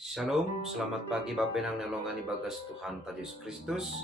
Shalom, selamat pagi Bapenang nelongan ibagas Tuhan Yesus Kristus.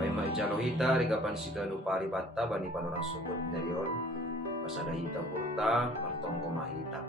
Pai maijalohita rigapan siganu pari batta bani panorang subut nerion. Pasada hita kurta martongko mahita.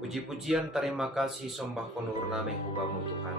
Puji-pujian terima kasih sombah konur name hubamu Tuhan.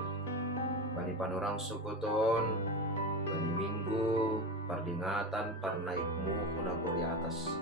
Bani panorang subuton, bani minggu, pardingatan parnaikmu kunagori atas.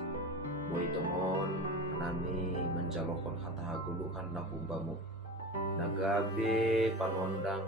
Boy tongon nami menjalokon hata haguluhan na hubamu. Nagabe panondang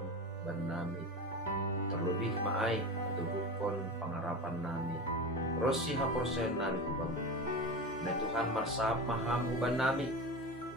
banami terlebih maay tugukon pangarapan nami rosi haporsen nami hubang na Tuhan marsap maham huban nami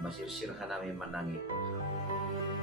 masirsirhan nami menangi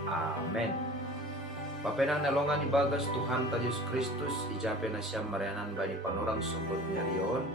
amen. Papenang nalongan ibagas Tuhan Yesus Kristus ijape na siyang marianan bani panorang sungkot nyarion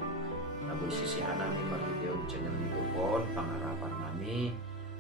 naboy sisihan nami marhideon channel nitupon pangarapan nami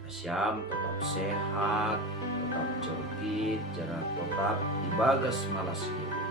Asyam tetap sehat, tetap jorgit, jarak tetap ibagas malas hidup.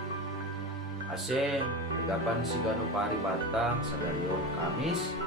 Ase, ligapan sigano pari batang sadarion Kamis,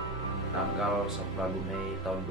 tanggal 10 Mei tahun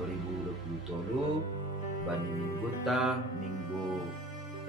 2020, bani minggu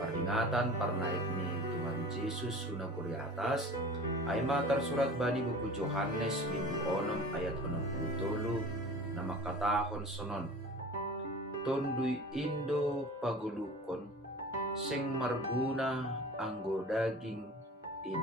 peringatan parnaik ni Tuhan Yesus suna kuri atas, aima tersurat bani buku Yohanes minggu 6 ayat 67, nama katahon sonon. Tondui indo pagulukon seng marguna anggo daging in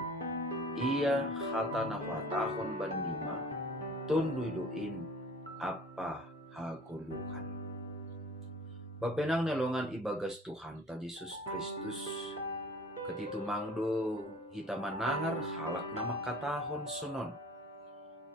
ia hata napatahon banima tondui doin apa haguluhan. Bapenang nelongan ibagas Tuhan ta Yesus Kristus ketitu mangdo hita manangar halak nama katahon sonon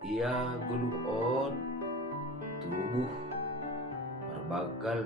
ia guluon tubuh bagal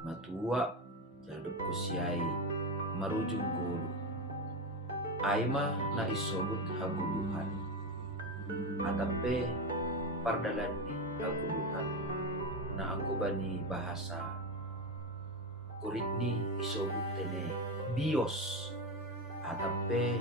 matua jaduk kusiai marujung gulu aima na isobut haguluhan atape pardalan ni haguluhan na anggobani bahasa kurit ni isobut tene bios atape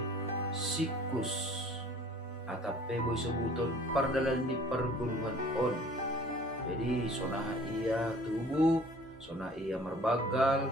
siklus atape boy sebuton pardalan ni perguluhan on. Jadi sona ia tubuh, sona ia merbagal,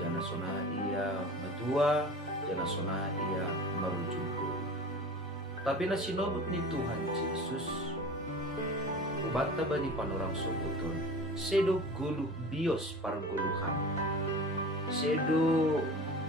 jana sona ia matua, jana sona ia merujuku. Tapi na sinobot ni Tuhan Yesus, ubata bani panorang sobuton, sedo gulu bios parguluhan, sedo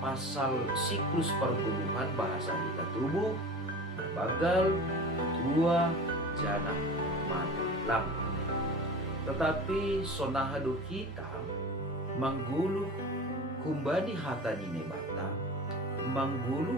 pasal siklus parguluhan bahasa kita tubuh, merbagal, matua, jana matlang. Tetapi sonahado kita mangguluh kumbani hata ni bata mangguluh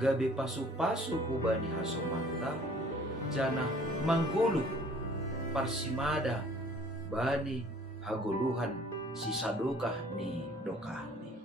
gabe pasu-pasu kubani hasomanta jana mangguluh parsimada bani haguluhan sisadukah ni dokahni.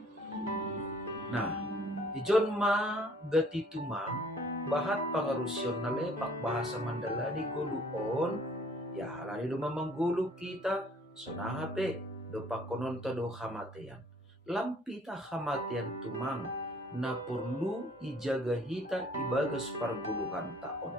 Nah, ijon ma gatitumang bahat pangarusion na lepak bahasa Mandalani guluon ya halani do mamangguluh kita sonahape do pakononto do hamatian lampita hamatian tumang na perlu ijaga hita ibagas parguluhan taon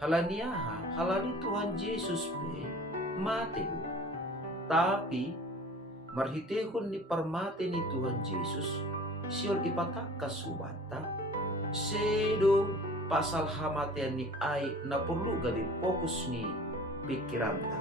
halaniaha halani Tuhan Yesus pe mate do tapi marhitehon ni parmate ni Tuhan Yesus siol ipatakas subata sedo pasal hamatian ni ai na perlu gabi fokus ni pikiran ta.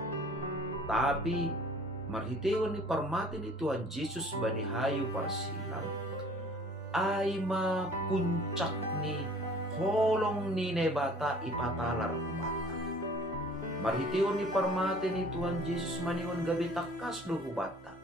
Tapi marhiteo ni parmati ni Tuhan Yesus bani hayu parsilang ai ma puncak ni holong ni nebata ipatalar hubata. Marhiteo ni parmati ni Tuhan Yesus maningon gabi takas do hubata.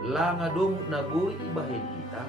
Langadong nabuy ibahin kita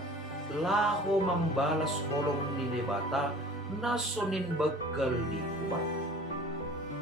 laho membalas holong ni nebata nasonin bagal ni ubat.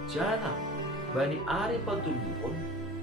Jana bani ari patulukon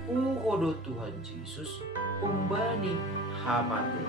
ukodo Tuhan Yesus umbani hamate.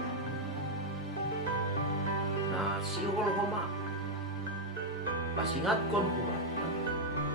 Nah si holhoma pasingat kon ubat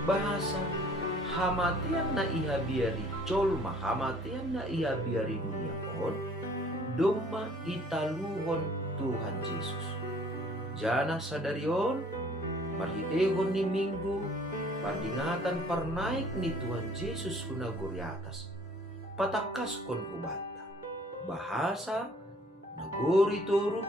bahasa hamatian na iha biari colma hamatian na iha biari dunia on doma italuhon Tuhan Yesus. Jana sadarion marhitehon ni minggu pardingatan parnaik ni Tuhan Yesus kunaguri atas patakas kon kubata bahasa nagori toruh,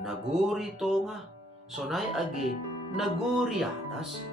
nagori tonga, sonai age nagori atas,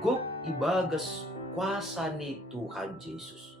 gok ibagas kuasa ni Tuhan Yesus.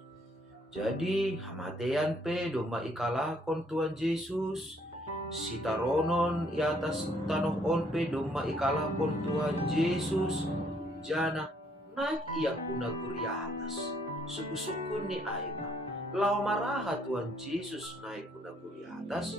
Jadi hamatean pe doma ikalakon Tuhan Yesus, sitaronon i atas tanoh on pe doma ikalakon Tuhan Yesus, jana naik ia kuna guri atas, suku-suku ni aima, lau maraha Tuhan Yesus naik kuna guri atas,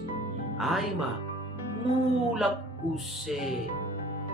aima mulak use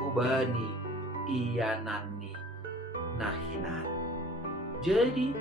ubani iyanani nahinan. Jadi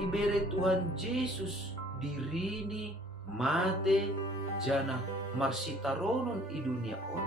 ibere Tuhan Yesus dirini mate jana marsitaronon i dunia on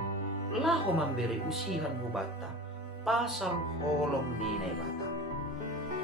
laho memberi usihan mubata pasal holong ninay bata.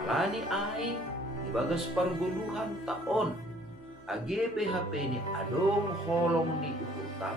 Kalani ay ibagas parguluhan taon age PHP ni adong holong ni ukuta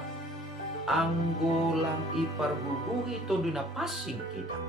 anggolang iparguguhi to dunapasing kita.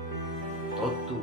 Totu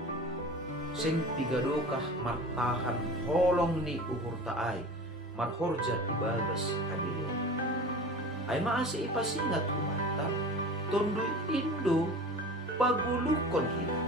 sing pigadokah martahan holong ni ukur taay marhorja ibagas hadirion. Ay maasi ipasingat humanta tondoy indo pagulukon kita.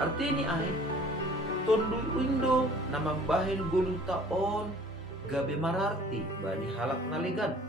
Artini ay tondoy indo na mambahin gulu taon gabi mararti bani halak naligan.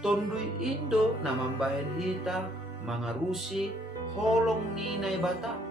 Tondoy indo na mambahin hita mangarusi holong ninay bata.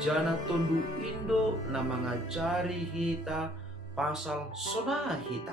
Jana tondu indo na mangajari hita pasal sona hita.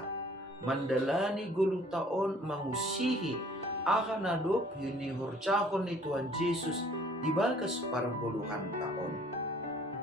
Mandalani gulu taon mangusihi akan adop yuni horcakon ni Tuhan Yesus ibagas parang puluhan taon.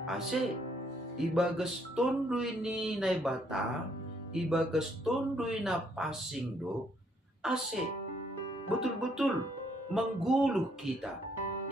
Ase ibagas tonduy ni nay bata, ibagas tonduy na pasing do, ase betul-betul mengguluh kita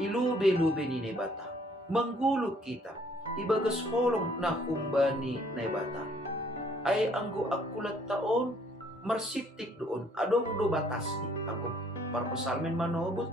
ilube-lube ni nay bata. Mengguluk kita ibagas holong na kumbani na bata ay anggo akulat taon marsitik doon adong do batas ni ako parpasalmen manobot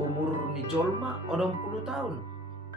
umur ni Jolma 60 tahun.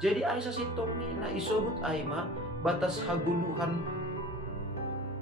Jadi ay sa sitong ni na isobot ay ma batas haguluhan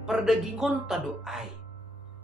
perdagingon tado ay.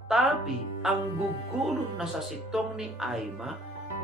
Tapi ang guguluh na sa sitong ni ay ma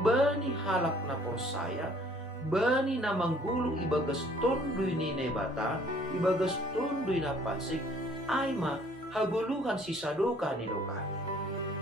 bani halak na porsaya bani na manggulu ibagas tondoy ni bata, ibagas tondoy na pasig, ayma haguluhan si sadoka ni dokan.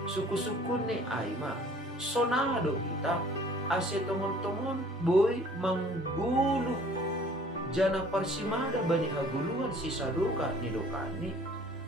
Suku-sukun ni ayma, sonado kita, ase tongon-tongon, boy manggulu. Jana parsimada bani haguluhan si sadoka ni dokan ni,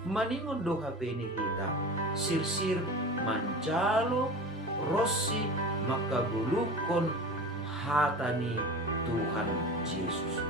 maningon do hape ni kita, sir-sir manjalo, rossi, makagulukon, hata ni Tuhan Yesus.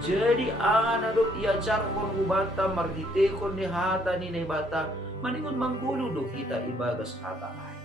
Jadi anadok iajarkon ubata margitekon ni hata ni nebata maningon manggulu do kita ibagas hata ay.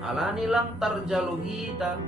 Alani lang tarjalo kita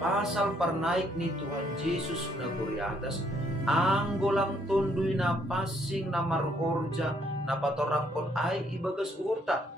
pasal parnaik ni Tuhan Yesus na guriatas anggolang tunduy na pasing na marhorja na patorangkon ay ibagas urta.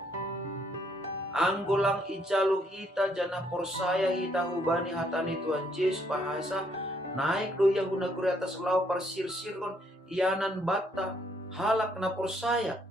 Anggolang ijalo hita jana porsaya hita hubani hatani Tuhan Yesus bahasa naik do yang guna guri atas lau parsirsirkon ianan bata halak na porsaya.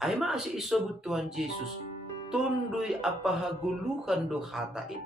Ay maasi isobut Tuhan Yesus tunduy apa hagulukan do hatain.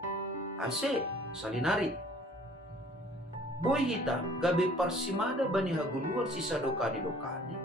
Ase salinari. Boy hita gabe parsimada bani haguluan si sadokani dokani.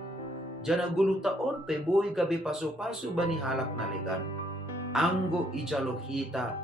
Jana gulu taon pe boy gabe paso-paso bani halak na legan. Anggo ijalo hita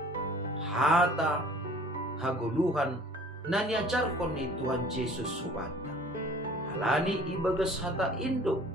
hata haguluhan na niajarkon ni Tuhan Yesus subata. Halani ibagas hata indo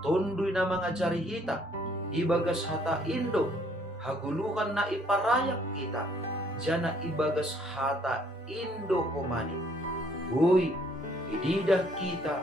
tondoy na mangajari hita ibagas hata indo haguluhan na iparayak kita jana ibagas hata indo kumani. Boy ididah kita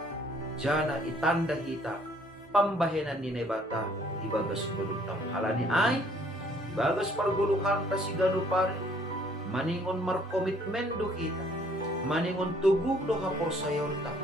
jana itanda hita pambahenan ni nebata ibagas bulutang halani ay bagas parguluhan ta si gano pare maningon markomitmen do kita maningon tugug do haporsayon ta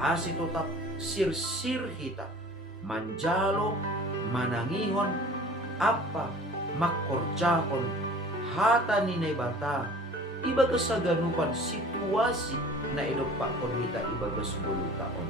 asi tetap sir-sir kita manjalo manangihon apa makorjahon hata ni nebata ibagas sa ganupan situasi na idopakon kita ibagas 10 taon.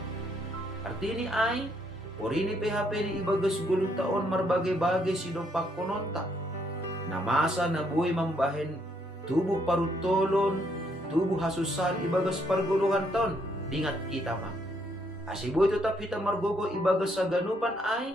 Artini ay Porini PHP ni ibagas 10 taon marbagai-bagai si dopak kononta. Namasa na buhay mambahin tubuh parutolon, tubuh hasusan ibagas parguluhan taon. Dingat kita ma. Asiboy tetap kita margogo ibagas sa ganupan ay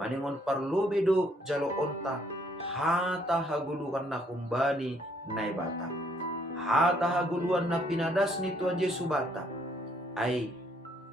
maningon parlobe do jalo onta hata haguluhan na kumbani na ibata. Hata haguluhan na pinadas ni Tuhan Yesus bata ay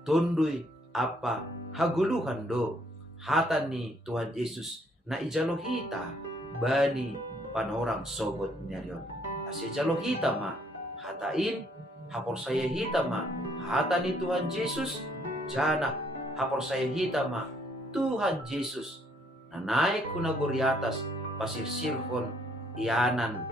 tundoy apa haguluhan do hata ni Tuhan Yesus na ijalohita bani panorang sogot niya yon. Asi jalohita ma hatain hapor saya hita ma hata ni Tuhan Yesus jana hapor saya hita ma Tuhan Yesus na naik kunaguri atas pasirsirkon ianan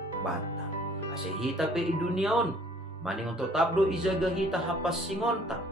bata. Asi hita pe iduniaon maningon totabdo ijaga hita hapas singonta,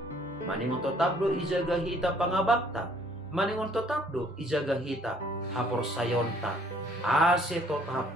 maningon totabdo ijaga hita pangabakta, maningon totabdo ijaga hita hapor sayonta. Ase totap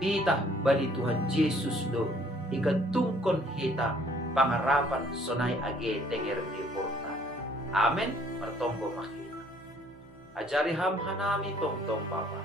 pita bani Tuhan Yesus do igatungkon hita pangarapan sonay age tenger di porta. Amen. Martonggo makita. Ajari hamhanami tong Papa.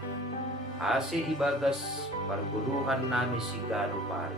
Ase ibagas parguluhan nami si gano pari.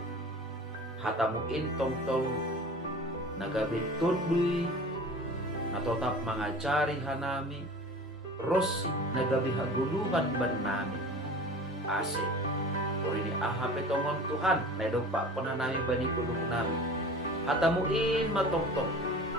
Hatamuin tong nagabit tunduy natotap mangajari hanami rosi nagabi haguluhan ban nami. Ase kurini ahape tongon Tuhan na idogpa po na nami bani kulong nami. Hatamuin matongtong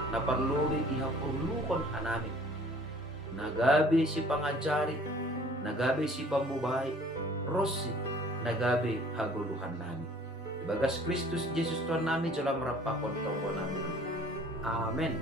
na parluwi ihapurlukon hanami. Nagabi si pangajari, nagabi si pamubay, rosi, nagabi haguluhan namin. Bagas Kristus Jesus Tuhan namin, dalam rapakon tonggo namin. Amen.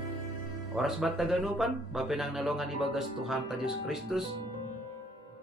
Oras ba't taganupan, bapinang nalongan ibagas Tuhan ta Jesus Kristus.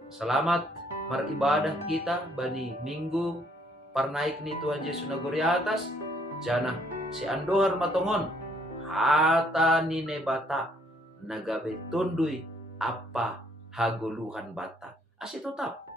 Salamat, maribadah kita, bani minggu, parnaik ni Tuhan Yesus naguri atas, jana si andohar matongon, hata ni nebata, nagabi tunduy, apa haguluhan bata. Asi tetap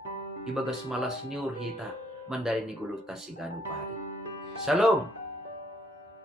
ibagas malas niur hita mandari ni guluh ta si ganu pari. Salam.